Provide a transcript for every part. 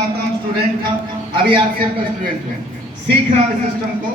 कराता हूँ, स्टूडेंट था, अभी आरसीएफ का स्टूडेंट हूँ, सीख रहा हूँ सिस्टम को।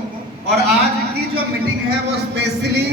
और आज की जो मीटिंग है वो स्पेशली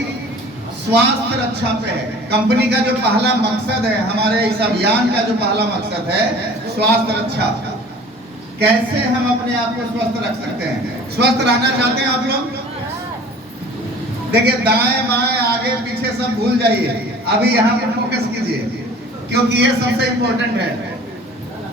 स्वास्थ्य रक्षा पे है। कंपनी का जो पहला मकसद है, हमारे इस अभियान का जो पहला मकसद है, स्वास्थ्य रक्षा। कैसे हम अपने आप को स्वस्थ रख सकते हैं? स्वस्थ रहना चाहते हैं आप लोग? देखिए, दाएं बाएं आगे पीछे सब भूल जाइए, अभी यहाँ पर फोकस कीजिए, क्योंकि ये सबसे इम्पोर्टेंट है।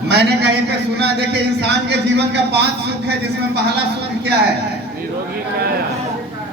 मैंने कहीं पे सुना, देखिए, इंसान के जीवन का 5 सुख है, जिसमें पहला सुख क्या है? निरोगी काया।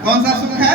कौन सा सुख है?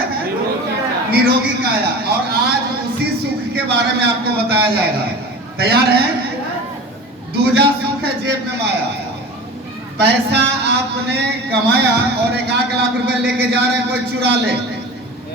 निरोगी काया। और आज उसी सुख के बारे में आपको बताया जाएगा। तैयार हैं? दूजा सुख है जेब में माया। पैसा आपने कमाया और 1 लाख रुपए लेके जा रहे हैं, कोई चुरा ले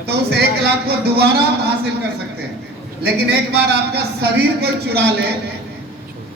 तो उस 1 लाख को दोबारा हासिल कर सकते हैं, लेकिन एक बार आपका शरीर कोई चुरा ले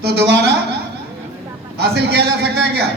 तो दोबारा हासिल किया जा सकता है क्या?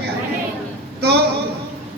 तो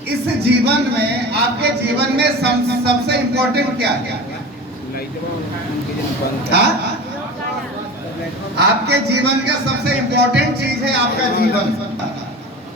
इस जीवन में, आपके जीवन में सबसे इम्पोर्टेंट क्या है? हाँ? आपके जीवन का सबसे इम्पोर्टेंट चीज है आपका जीवन।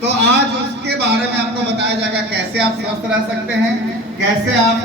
तो आज उसके बारे में आपको बताया जाएगा, कैसे आप स्वस्थ रह सकते हैं, कैसे आप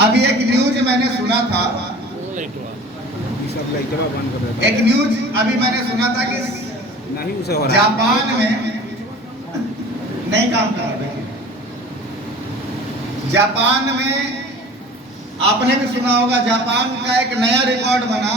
अभी एक न्यूज मैंने सुना था, एक न्यूज अभी मैंने सुना था कि जापान में नहीं काम कर रहा है। जापान में आपने भी सुना होगा, जापान का एक नया रिकॉर्ड बना।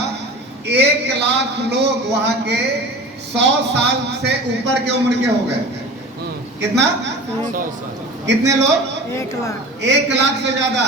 1 लाख लोग वहां के 100 साल से ऊपर के उम्र के हो गए। कितना? 100 साल। कितने लोग? 1 लाख। 1 लाख से ज्यादा।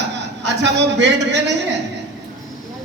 अच्छा, वो बेड पे नहीं है,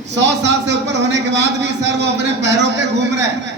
100 साल से ऊपर होने के बाद भी सर वो अपने पैरों पे घूम रहे हैं।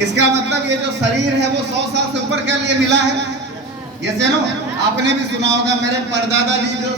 इसका मतलब ये जो शरीर है वो 100 साल से ऊपर के लिए मिला है। ये सुनो, आपने भी सुना होगा, मेरे परदादा जी जो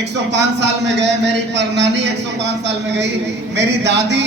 105 साल में गए, मेरी परनानी 105 साल में गई, मेरी दादी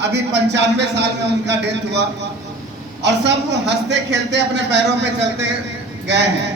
अभी 95 साल में उनका डेथ हुआ, और सब हंसते खेलते अपने पैरों पे चलते गए हैं।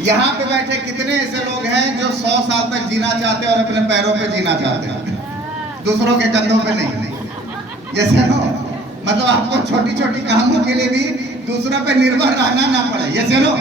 यहाँ पे बैठे कितने ऐसे लोग हैं जो 100 साल तक जीना चाहते हैं और अपने पैरों पे जीना चाहते हैं, दूसरों के कंधों पे नहीं। जैसे नो, मतलब आपको छोटी छोटी कामों के लिए भी दूसरों पे निर्भर रहना ना पड़े। जैसे नो,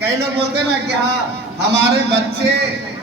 कई लोग बोलते हैं ना कि हाँ हमारे बच्चे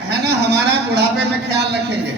है ना, हमारा बुढ़ापे में ख्याल रखेंगे,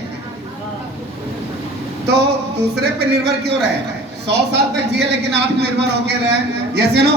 तो दूसरे पे निर्भर क्यों रहे? 100 साल तक जिए लेकिन आप निर्भर होके रहे। जैसे नो,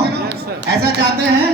ऐसा चाहते हैं?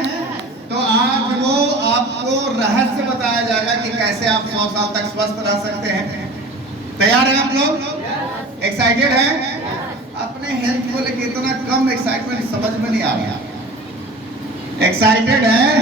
तो आज वो आपको रहस्य बताया जाएगा कि कैसे आप 100 साल तक स्वस्थ रह सकते हैं। तैयार हैं आप लोग? एक्साइटेड हैं? अपने हेल्थ को लेकर इतना कम एक्साइटमेंट समझ में नहीं आ रहा। एक्साइटेड हैं?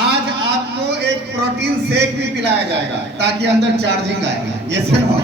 आज आपको एक प्रोटीन शेक भी पिलाया जाएगा ताकि अंदर चार्जिंग आएगा। ये सुनो,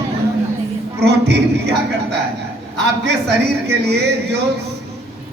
प्रोटीन क्या करता है आपके शरीर के लिए? जो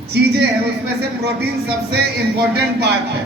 चीजें हैं उसमें से प्रोटीन सबसे इंपॉर्टेंट पार्ट है।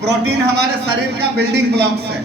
प्रोटीन हमारे शरीर का बिल्डिंग ब्लॉक्स है।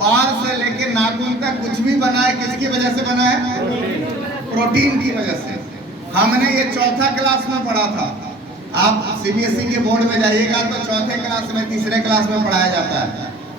पैर से लेके नाखून तक कुछ भी बना है, किसकी वजह से बना है? प्रोटीन की वजह से। हमने ये 4th क्लास में पढ़ा था। आप सीबीएसई के बोर्ड में जाइएगा तो 4th क्लास में, 3रे क्लास में पढ़ाया जाता है।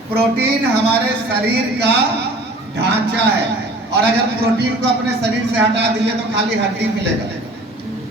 प्रोटीन हमारे शरीर का ढांचा है, और अगर प्रोटीन को अपने शरीर से हटा दिए तो खाली हड्डी मिलेगा,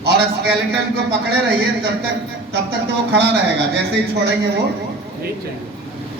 और स्केलेटन को पकड़े रहिए तब तक तो वो खड़ा रहेगा, जैसे ही छोड़ेंगे वो।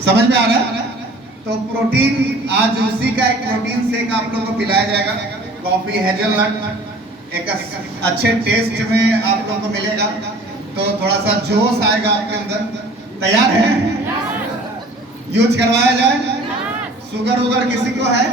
समझ में आ रहा है? तो प्रोटीन, आज उसी का एक प्रोटीन शेक आप लोगों को पिलाया जाएगा। कॉफी हेजलनट एक अच्छे टेस्ट में आप लोगों को मिलेगा, तो थोड़ा सा जोश आएगा आपके अंदर। तैयार है? यूज करवाया जाए? शुगर वुगर किसी को है?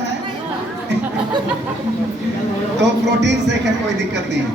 तो प्रोटीन शेक है, कोई दिक्कत नहीं है।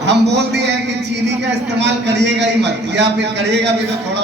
हम बोल दिए हैं कि चीनी का इस्तेमाल करिएगा ही मत, या फिर करिएगा भी तो थोड़ा